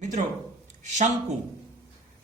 મિત્રો શંકુ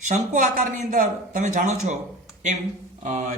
શંકુ આકારની અંદર તમે જાણો છો એમ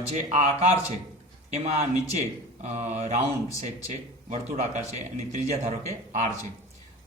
જે આ આકાર છે એમાં નીચે રાઉન્ડ શેપ છે, વર્તુળાકાર છે અને ત્રિજ્યા ધારો કે આર છે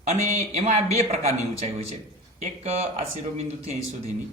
અને એમાં બે પ્રકારની ઊંચાઈ હોય છે. એક આ શિરોબિંદુથી અહીં સુધીની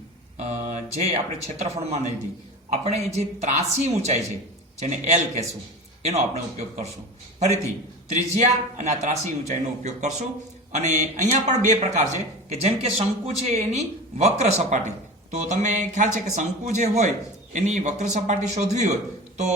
જે આપણે ક્ષેત્રફળમાં નહીં દી, આપણે જે ત્રાસી ઊંચાઈ છે જેને એલ કહેશું એનો આપણે ઉપયોગ કરશું. ફરીથી ત્રિજ્યા અને આ ત્રાસી ઊંચાઈનો ઉપયોગ કરશું. અને અહીંયા પણ બે પ્રકાર છે કે જેમ કે શંકુ છે એની વક્ર સપાટી, તો તમે ખ્યાલ છે કે શંકુ જે હોય એની વક્ર સપાટી શોધવી હોય તો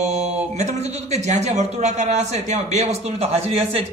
મેં તમને કીધું કે જ્યાં જ્યાં વર્તુળાકાર હશે ત્યાં બે વસ્તુની તો હાજરી હશે જ.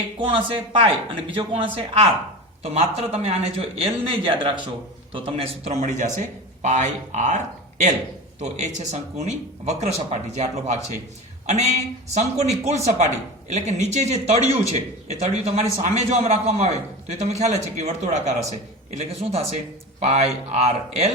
એક કોણ હશે પાઈ અને બીજો કોણ હશે આર. તો માત્ર તમે આને જો એલ ને જ યાદ રાખશો તો તમને સૂત્ર મળી જશે પાઈ આર એલ. તો એ છે શંકુની વક્ર સપાટી, જે આટલો ભાગ છે. અને શંકુની કુલ સપાટી એટલે કે નીચે જે તળિયું છે એ તળિયું તમારી સામે જો આમ રાખવામાં આવે તો એ તમે ખ્યાલ છે કે વર્તુળાકાર હશે. એટલે કે શું થશે pi r l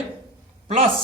plus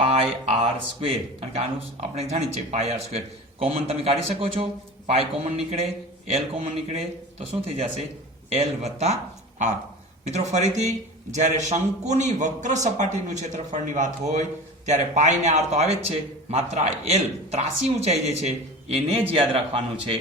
pi r square. કારણ કે આનું આપણે જાણીએ છીએ પાઈ આર સ્ક્વેર કોમન તમે કાઢી શકો છો. પાઈ કોમન નીકળે, એલ કોમન નીકળે તો શું થઈ જશે એલ વત્તા આર. મિત્રો ફરીથી જ્યારે શંકુની વક્ર સપાટીનું ક્ષેત્રફળની વાત હોય ત્યારે પાઈ ને આર તો આવે જ છે, માત્ર આ એલ ત્રાસી ઊંચાઈ જે છે એને જ યાદ રાખવાનું છે.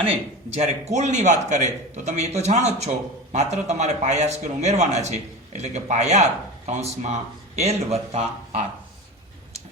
અને જ્યારે કુલની વાત કરે તો તમે એ તો જાણો જ છો, માત્ર તમારે પાઈ આર સ્ક્વેર ઉમેરવાના છે. એટલે કે પાઈ આર કૌંસમાં એલ વત્તા આર.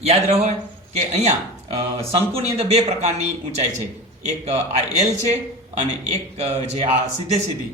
યાદ રહો કે અહીંયા શંકુની અંદર બે પ્રકારની ઊંચાઈ છે. એક આ એલ છે અને એક જે આ સીધે સીધી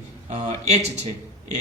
એચ છે. એ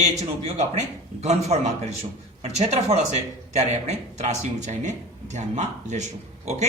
એચ નો ઉપયોગ આપણે ઘનફળમાં કરીશું, પણ ક્ષેત્રફળ હશે ત્યારે આપણે ત્રાસી ઊંચાઈને ધ્યાનમાં લેશું. ઓકે.